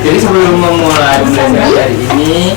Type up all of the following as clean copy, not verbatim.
Jadi sebelum memulai pembelajaran hari ini,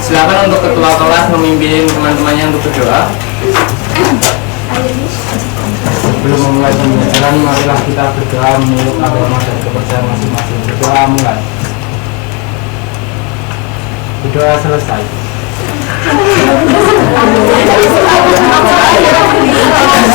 silakan untuk ketua kelas memimpin teman-temannya untuk berdoa. Sebelum memulai pembelajaran, marilah kita berdoa menurut agama dan kepercayaan masing-masing. Berdoa mulai. Berdoa selesai.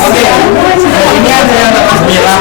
Oke, ini ada yang tak bismillah.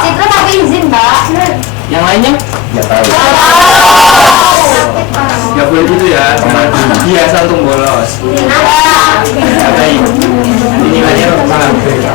Citra pakai izin, Mbak. Yang lainnya? Nggak tahu. Nggak boleh gitu ya, biasa untuk bolos. Baik, nanti nilainya sangat berbeda.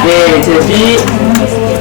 Oke, jadi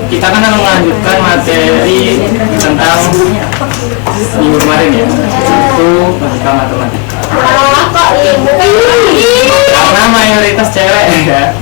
kita kan akan melanjutkan materi tentang minggu kemarin ya, itu logika matematika. Karena mayoritas cewek ya,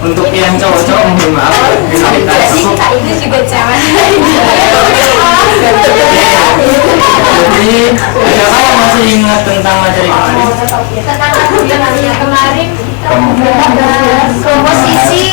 untuk yang cowok-cowok mohon maaf, minoritas Ini juga cewek. Jadi, siapa yang masih ingat tentang materi kemarin? Kemarin komposisi.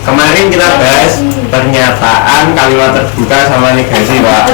Kemarin kita bahas pernyataan kalimat terbuka sama negasi, Pak.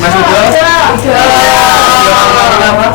Mas Udo? Apa?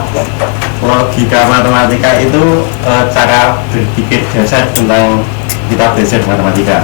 Logika matematika itu cara berpikir dasar tentang kita belajar matematika.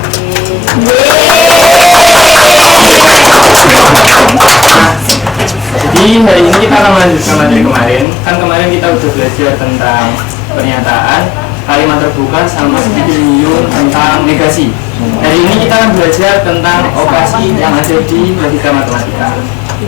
Jadi hari ini kita akan melanjutkan materi kemarin. Kan kemarin kita udah belajar tentang pernyataan, kalimat terbuka, sama sedikit menyinggung tentang negasi. Hari ini kita akan belajar tentang operasi yang ada di logika matematika.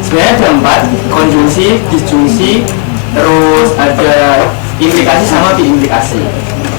Sebenarnya ada 4, konjungsi, disjungsi, terus ada implikasi sama diimplikasi.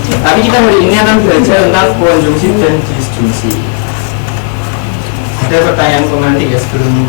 Tapi kita hari ini akan belajar tentang konjungsi dan disjungsi. Ada pertanyaan pemantik ya sebelum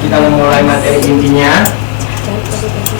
kita memulai materi intinya.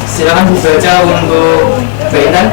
Silakan dibaca untuk Mbak Intan.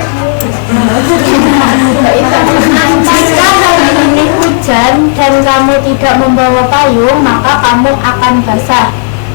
Jika hari ini hujan dan kamu tidak membawa payung, maka kamu akan basah.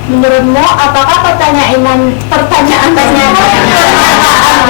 Menurutmu, apakah pertanyaan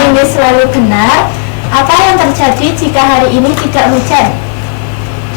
ini selalu benar? Apa yang terjadi jika hari ini tidak hujan?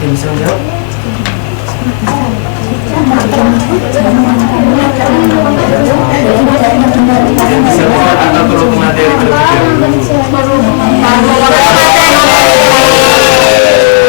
Bisa menjawab? Bisa menjawab atau perlu materi terlebih dahulu?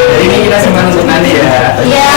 Jadi ini kita simpan untuk nanti ya. Ya.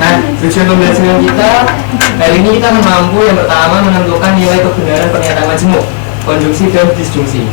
Nah, tujuan pembelajaran kita kali ini kita akan mampu yang pertama menentukan nilai kebenaran pernyataan majemuk, konjungsi dan disjungsi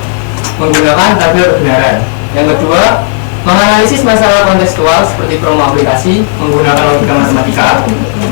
menggunakan tabel kebenaran. Yang kedua, menganalisis masalah kontekstual seperti promo aplikasi menggunakan logika matematika.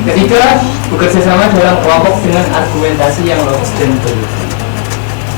Ketiga, bekerja sama dalam kelompok dengan argumentasi yang logis dan betul.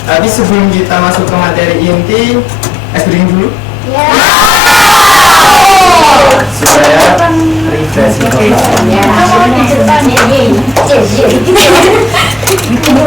Tapi sebelum kita masuk ke materi inti, breaking dulu. Ya. Supaya refreshing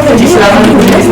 Jadi silakan ditulis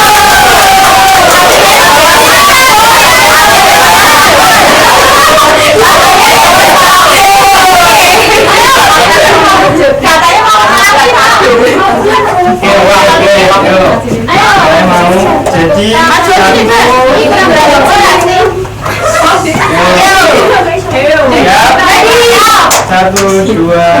Satu, dua.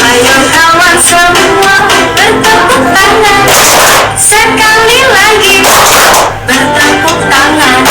Ayo kawan semua bertepuk tangan, sekali lagi bertepuk tangan,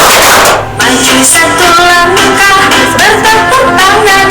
maju satu langkah bertepuk tangan,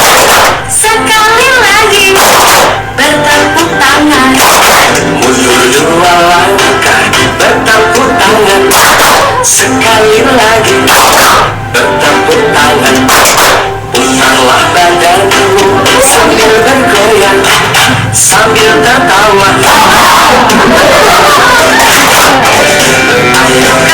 sekali lagi bertepuk tangan, mundur dua langkah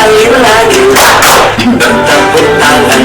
sekali lagi bertepuk tangan.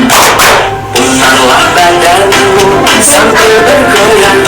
Putarlah badanmu sambil bergoyang,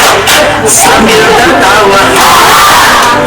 sambil tertawa.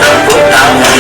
Tepuk tangan.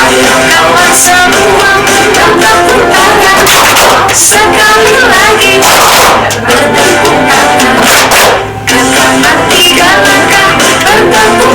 Ayo kawan semua bertepuk tangan. Sekali lagi bertepuk tangan. Katakan 3 langkah bertepuk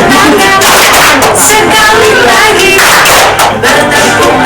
tangan. Sekali lagi bertepuk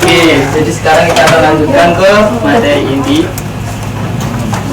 Oke, jadi sekarang kita akan lanjutkan ke materi inti.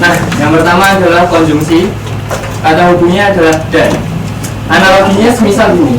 Nah, yang pertama adalah konjungsi. Kata hubungnya adalah dan. Analoginya semisal gini.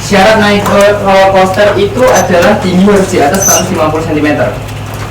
Syarat naik roller coaster itu adalah tinggi harus di atas 150 cm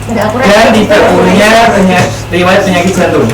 dan tidak punya riwayat penyakit jantung.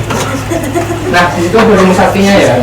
Nah, itu rumus saktinya ya.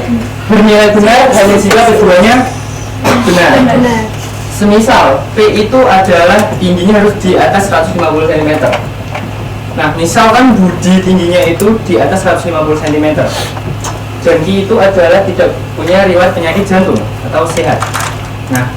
Bernilai benar hanya jika keduanya benar. Semisal P itu adalah tingginya harus di atas 150 cm. Nah, misalkan Budi tingginya itu di atas 150 cm dan Q itu adalah tidak punya riwayat penyakit jantung atau sehat. Nah,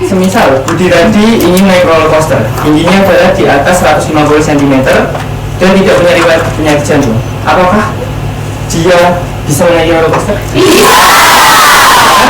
semisal Budi tadi ingin naik roller coaster, tingginya adalah di atas 150 cm dan tidak punya riwayat penyakit jantung. Apakah dia bisa menaiki roller coaster? Bisa.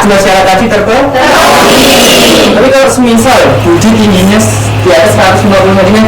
Dua syarat tadi terpenuhi. Tapi kalau semisal Budi tingginya di atas 150 cm,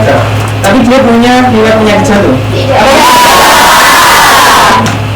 tapi dia punya riwayat penyakit jantung.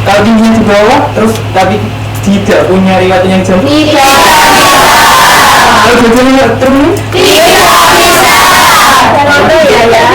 Kalau tingginya di bawah, terus tapi tidak punya riwayat penyakit jantung. Tidak. Kalau dua-duanya terpenuhi? Tidak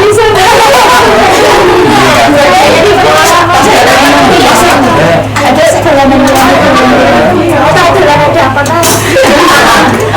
bisa. Ada segala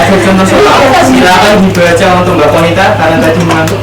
Ada contoh soal, silakan dibaca untuk Mbak Konita karena tadi mengantuk.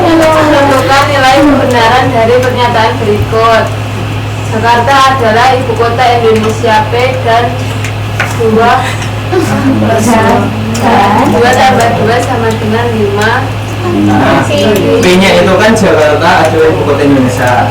Menentukan nilai kebenaran dari pernyataan berikut. Jakarta adalah ibu kota Indonesia. P dan 2 tambah 2 sama dengan 5. Nah, P-nya itu kan Jakarta adalah ibu kota Indonesia.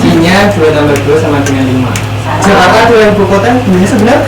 Q-nya 2 tambah 2 sama dengan 5. Jakarta adalah ibu kota Indonesia, benar?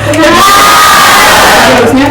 Harusnya?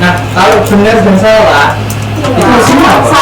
Nah, kalau benar dan salah itu harusnya apa?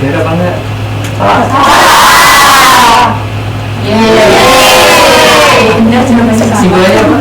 Benar apa enggak? Simbolnya apa?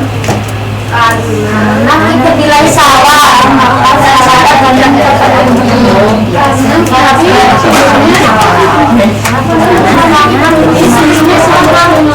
karena kita nilai salah maka salah banyak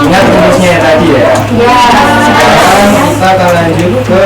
Ingat rumusnya tadi ya? Sekarang kita akan lanjut ke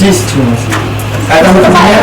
disjungsi. Kata hubungnya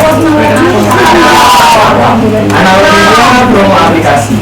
analoginya promo aplikasi.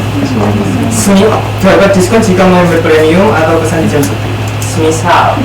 Dapat diskon jika member premium atau pesan di jam sepi. Semisal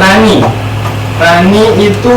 Rani itu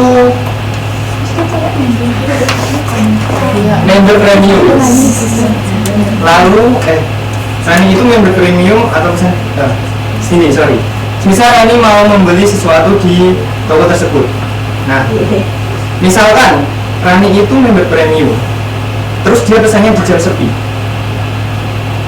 member premium. Lalu Rani itu member premium atau pesan sorry. Misal Rani mau membeli sesuatu di toko tersebut. Nah, misalkan Rani itu member premium, terus dia pesannya di jam sepi.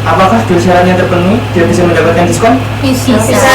Apakah dua syaratnya terpenuhi? Dia bisa mendapatkan diskon? bisa.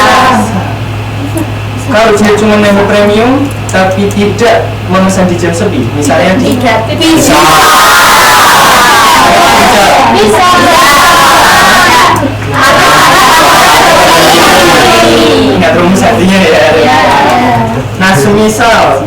Kalau dia cuma member premium tapi tidak memesan di jam sepi, misalnya di Bisa. ingat rumus artinya ya. Nah, semisal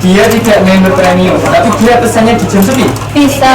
dia tidak member premium tapi dia pesannya di jam sepi, Bisa.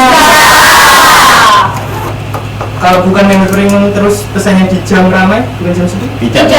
kalau bukan member premium terus pesannya di jam ramai bukan jam sepi, Tidak.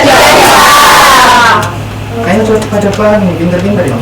kayaknya coba pada paham nih, pinter-pinter ya.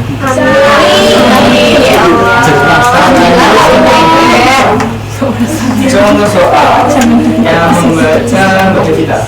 Contoh soal yang membaca Mbak Devita.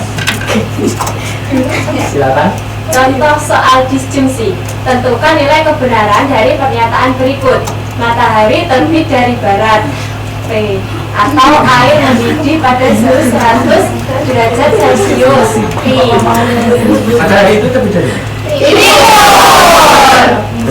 Silakan. Contoh soal disjungsi. Tentukan nilai kebenaran dari pernyataan berikut. Matahari terbit dari barat. P. Atau air mendidih pada suhu 100 derajat Celcius. P. Matahari itu terbit dari Ini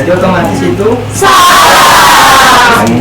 Berarti otomatis itu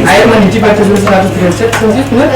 air mendidih pada suhu 100 derajat Celcius benar?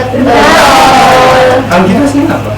Kalau gitu sih apa?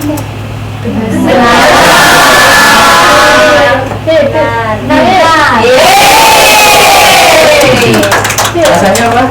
Rasanya apa?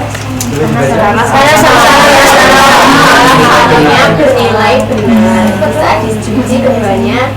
Rasanya bernilai benar. Saat distribusi keduanya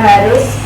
harus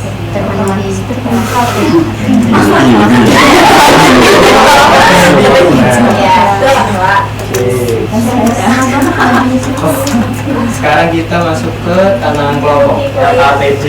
Sekarang kita masuk ke tantangan kelompok KKTJ.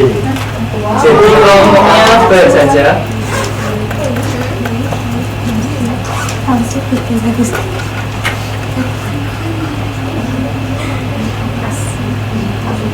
Jadi kelompoknya apa saja?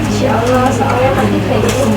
Insya Allah soalnya pasti kayak gitu.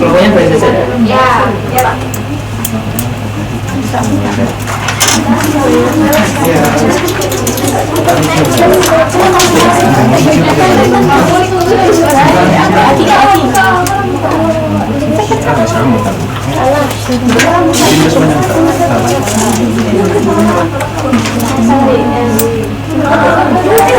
Kelompoknya apa saja? Ya, ya Pak.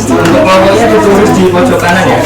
Untuk kelompoknya ditulis di pojok kanan ya.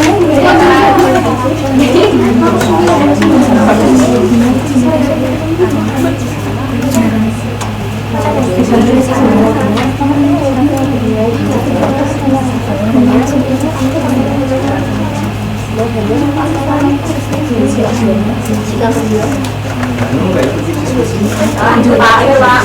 Lanjut Pak, ya Pak.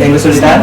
Yang kesulitan?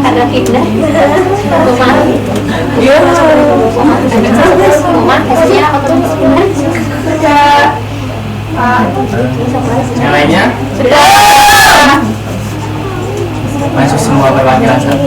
Ada fitnah rumah hasilnya otomatis sudah Yang lainnya? sudah Masuk semua perwakilan satu.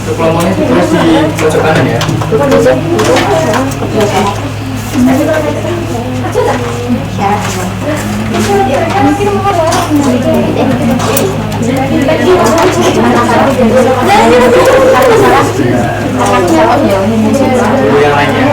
Untuk kelompoknya ditulis di pojok kanan ya. Dulu yang lainnya.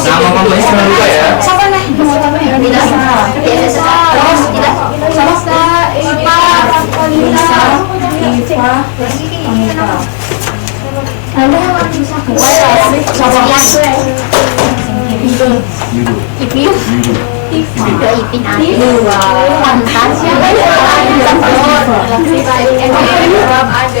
Nama kompleksnya jangan lupa ya.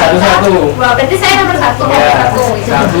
Satu-satu. Berarti saya nomor satu. Ya, satu.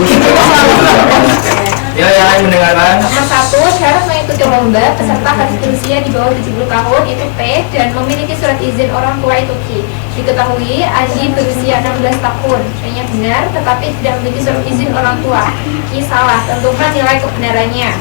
Ya, yang lain mendengarkan. Nomor 1, syarat mengikuti lomba, peserta harus berusia di bawah 70 tahun, itu P, dan memiliki surat izin orang tua, itu Q. Diketahui Adi berusia 16 tahun, P-nya benar, tetapi tidak memiliki surat izin orang tua. Q salah, tentukan nilai kebenarannya.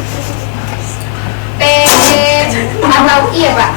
P atau I ya Pak?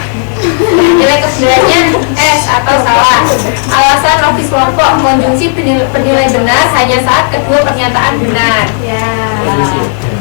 Nilai kebenarannya S atau salah. Alasan logis kelompok konjungsi penilai benar hanya saat kedua pernyataan benar. Ya.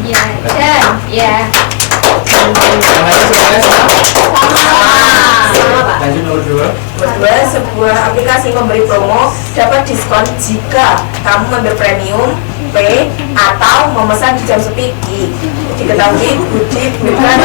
Ya. Dan ya. Yang lain semuanya sama. Sama Pak. Lanjut nomor 2. Kedua, sebuah aplikasi memberi promo dapat diskon jika kamu member premium P atau memesan di jam sepi I. Diketahui Budi bukan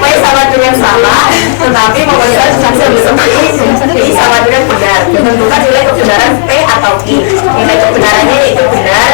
P sama dengan salah, tetapi memesan di jam sepi I sama dengan benar. Tentukan nilai kebenaran P atau I. Nilai kebenarannya itu benar.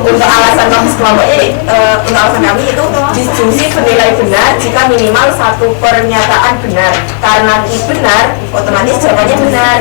Untuk alasan logis kelompok ini, untuk alasan kami itu disjungsi bernilai benar jika minimal satu pernyataan benar. Karena I benar, otomatis jawabannya benar.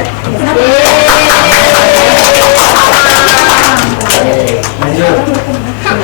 Lanjut.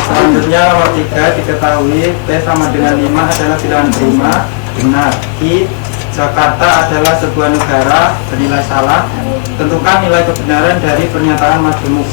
Selanjutnya nomor 3, diketahui P sama dengan 5 adalah bilangan prima. Benar. I, Jakarta adalah sebuah negara. Bernilai salah. Tentukan nilai kebenaran dari pernyataan majemuk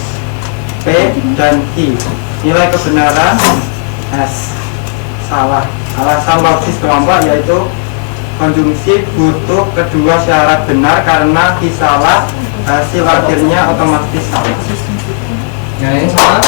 P dan I. Nilai kebenaran S. Salah. Alasan logis kelompok yaitu konjungsi butuh kedua syarat benar, karena I salah, hasil akhirnya otomatis salah. Yang lain sama.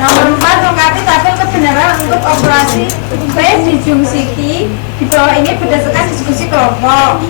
Nomor 4, lengkapi tabel kebenaran untuk operasi P dijungsi Q. Di bawah ini berdasarkan diskusi kelompok.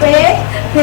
P, B,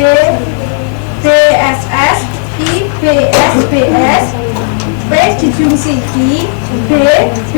BSS, I, BS, BS. P dijungsi Q, B, B,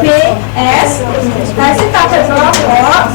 BS. Hasil tabel kelompok.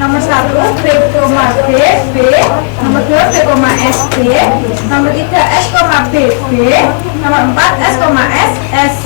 Nomor 1, B, B, B. Nomor 2, B, S, B. Nomor 3, S, B, B. Nomor 4, S, S, S.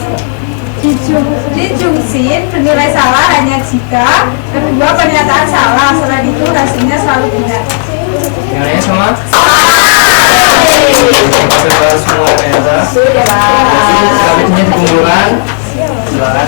Dijungsi bernilai salah hanya jika kedua pernyataan salah, selain itu hasilnya selalu benar. Yang lainnya sama. Sudah semua ternyata. Sudah Pak. Selanjutnya dikumpulkan. Silakan.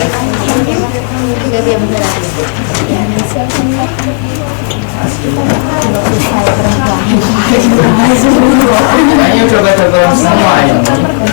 Kayaknya udah baca semua ini.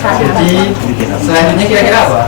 Jadi selanjutnya kira-kira apa?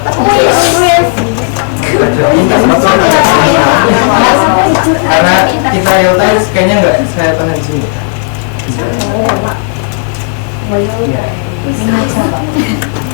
Karena kita real time kayaknya nggak saya tahan di sini.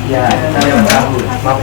Ya, kita lewat tahu. Maaf.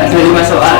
Ada 5 soal.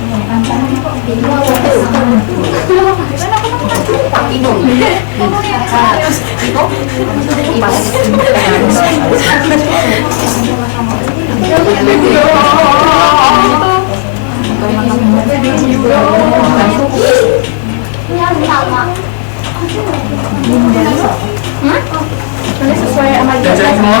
Sesuai sama Udah cek semua?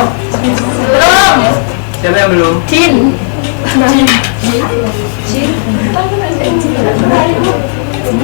belum? Siapa yang belum? Jin.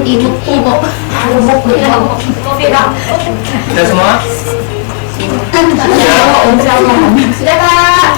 Ibu. Udah semua? Sudah Kak.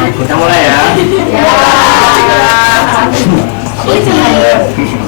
Kita mulai ya.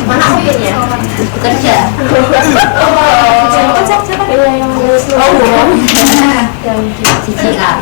Mana akhirnya? Kerja. Cici Kak.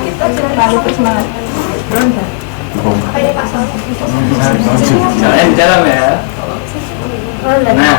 Jangan di dalam ya. Nah.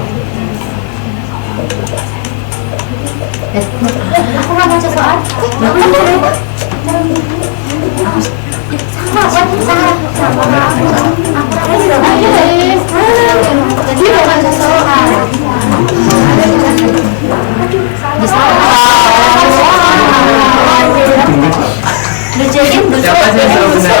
Siapa sih yang selalu benar?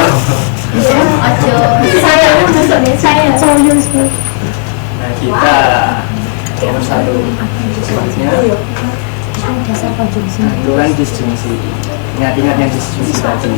Nah, kita nomor 1 selanjutnya itu kan disjungsi. Ingat-ingat yang disjungsi tadi.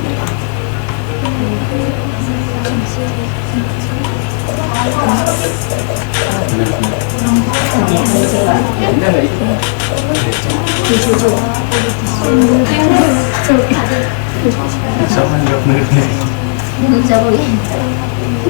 Kita nggak itu.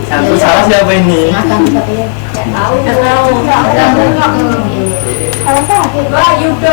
Satu salah siapa ini? Wah, Yudo.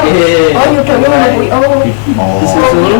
Oh, Yudo ini Disusul.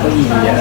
Oh iya.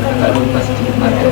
Agak lupa sedikit materi.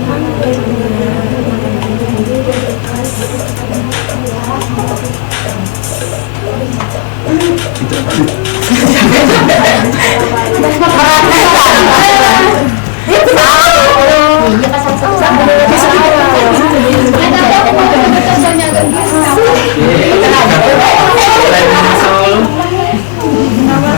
Mulai menyusul.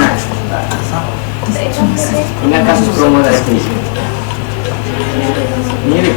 Nah, ingat kasus promo tadi. Mirip.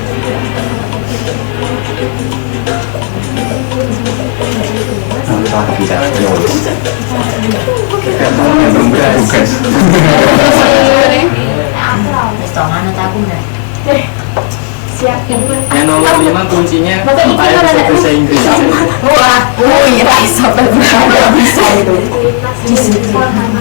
Yang nomor 5 kuncinya supaya bisa bahasa Inggris. Wah, bisa bisa itu.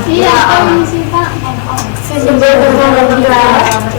Iya, sih Pak. Sumber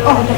oh, Kita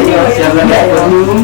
lihat siapa yang belum.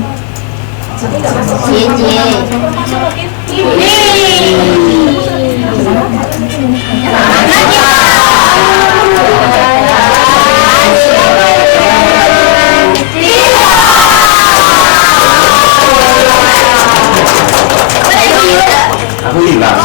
Aku hilang.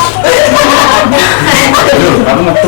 Aduh, kamu ngerti.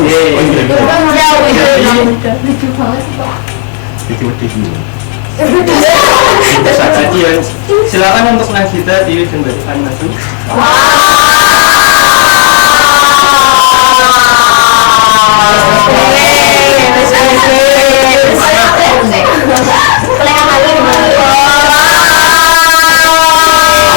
Silakan untuk Nagita, Tiwi dan Mbak Tiffany masuk.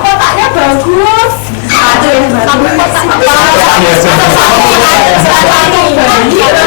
Kotaknya bagus. Aduh, kamu kotak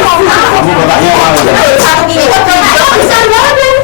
apa? Kamu kotaknya mau. Besar banget.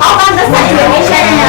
Oh, pantesan Indonesia-nya.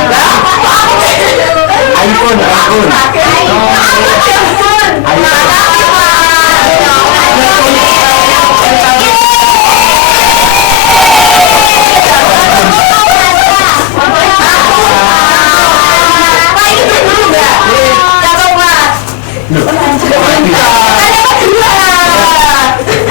iPhone.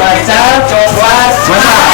Baca, coklat, Salah.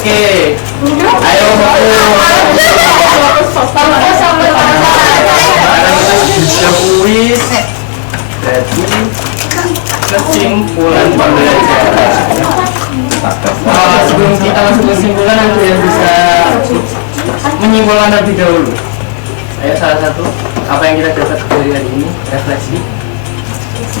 oke. Ayo bisa kuis. Jadi kesimpulan pembelajaran. Sebelum kita masuk kesimpulan, ada yang bisa menyimpulkan terlebih dahulu. Ayo salah satu apa yang kita dapat dari hari ini, refleksi.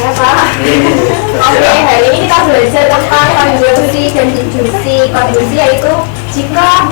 Oke, hari ini kita belajar tentang konjungsi dan disjungsi. Konjungsi yaitu jika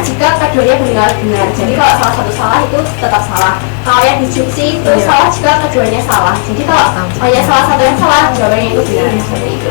jika keduanya bernilai benar. Jadi kalau salah satu salah itu tetap salah. Kalau yang disjungsi itu salah jika keduanya salah. Jadi kalau hanya salah satu yang salah, jawabannya itu benar, seperti itu.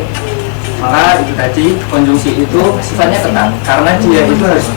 Maka itu tadi konjungsi itu sifatnya ketat karena dia itu harus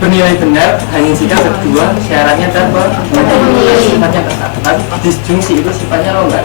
bernilai benar hanya jika kedua syaratnya terpenuhi. Sifatnya tetap. Tapi disjungsi itu sifatnya longgar.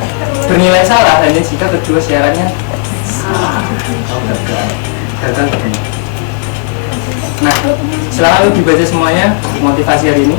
Bernilai salah hanya jika kedua syaratnya gagal. Nah, silakan dibaca semuanya motivasi hari ini.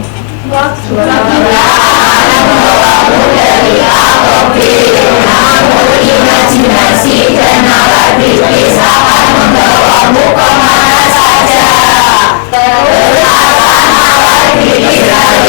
Imajinasi dan alat bisnis akan membawamu kemana saja. Terletakkan alat bisnis kalian.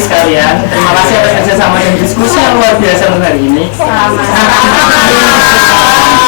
Sekalian, terima kasih atas kerjasama dan diskusi yang luar biasa untuk hari ini.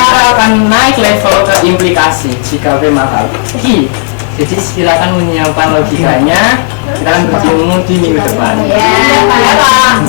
Kita akan naik level ke implikasi jika V maka I. Jadi silakan menyiapkan logikanya. Kita akan bertemu di minggu depan.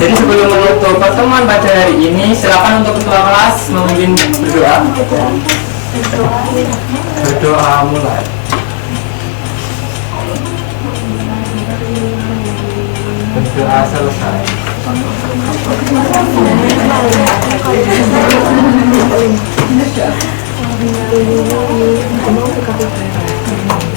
Jadi sebelum menutup pertemuan pada hari ini, silakan untuk ketua kelas memimpin berdoa. Berdoa mulai. Berdoa selesai.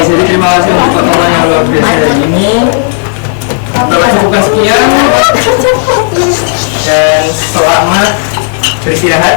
Jadi terima kasih untuk pertemuan yang luar biasa hari ini. Bapak cukupkan sekian dan selamat beristirahat.